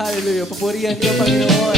Hallelujah. Papurihan ka, Panginoon.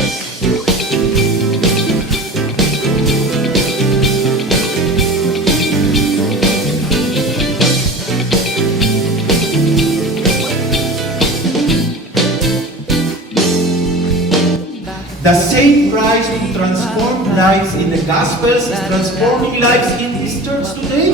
The same Christ who transformed lives in the Gospels is transforming lives in His church today.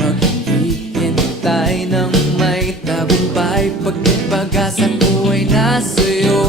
Maghihintay ng may tagumpay, pag-pag-asa ko ay nasa'yo.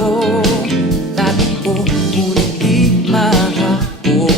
Takbo, ngunit di mahapok,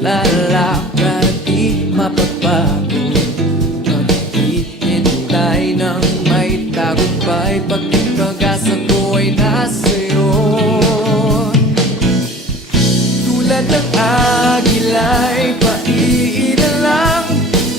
lalakad di mapapago. Maghihintay ng may tagumpay, pag-pag-asa ko ay nasa'yo. Tulad ng agila'y paiilan lang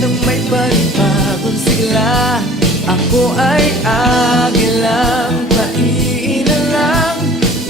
nang may panibagong sigla. Ako ay agilang paiilan lang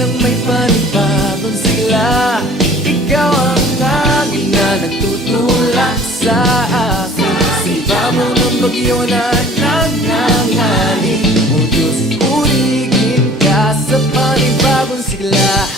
nang may panibagong sigla. Ikaw ang agil na nagtutulak sa akin. Sipa mo ng bagyo na nangangaling. O Diyos, purihin ka sa panibagong sigla.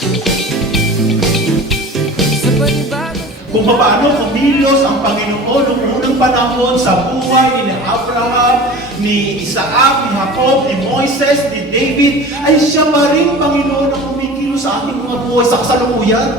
Kung paano kumilos ang Panginoon noong unang panahon sa buhay ni Abraham, ni Isaac, ni Jacob, ni Moises, ni David, ay siya pa rin, Panginoon, ang kumikilos sa ating mga buhay sa kasalukuyan.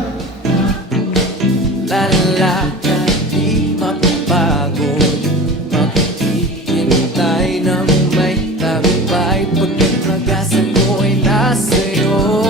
Lalakad di mapapago, maghihintay ng may tagumpay, pagkakagasan ko ay nasa'yo.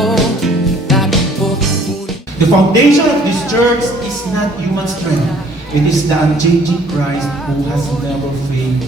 The foundation of this church is not human strength. It is the unchanging Christ who has never failed.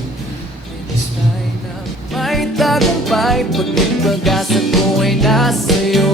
May tagumpay, pagkakagasan ko ay nasa'yo.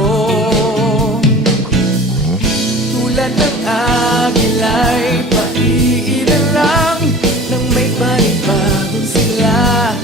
Tulad ng agila'y paiilan lang nang may panibagong sigla.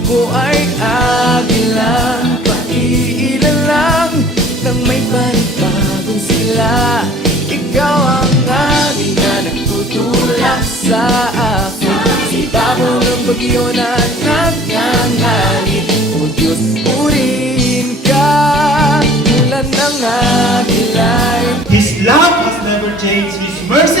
Ako ay agilang paiilan lang nang may panibagong sigla. Ikaw ang agil na nagtutulak sa akin. Sipa mo ng bagyo na nangangalit. O Diyos, purihin ka tulad ng agilay. His love has never changed. His mercy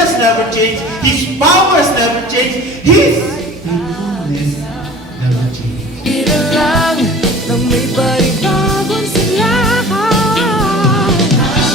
has never changed. His power has never changed. His faithfulness never changed. Ilan lang nang may panibagong sigla.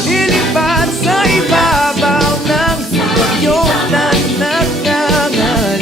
Lilipad sa ibabaw ng bagyo na nangangalit.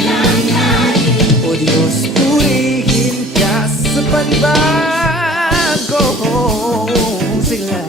O Diyos, purihin ka sa panibagong sigla.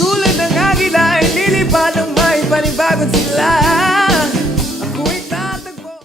Tulad ng agila ay lilipad ng may panibagong sigla. Ako'y tatagpo.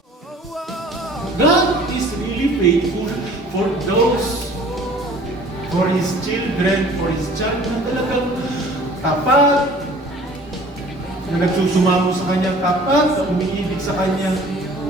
God is really faithful for those, for His children, for His child na talagang tapat, na nagsusumamo sa Kanya, tapat, na umiibig sa Kanya,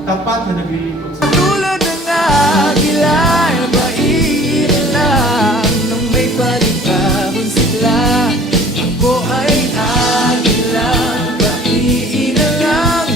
tapat na naglilingkod sa Kanya. Tulad ng agila ay maiilan lang nang may panibagong sigla. Ako ay agilang maiilan lang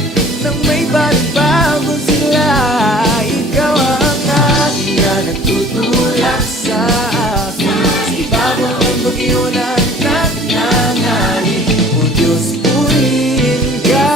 nang may panibagong sigla. Ikaw ang agil na nagtutulak sa akin. Sipa mo ang bagyo na nangangalit. O Diyos, purihin ka.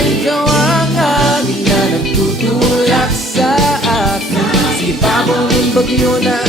Ikaw ang agil na nagtutulak sa akin. Sipa mo ang bagyo na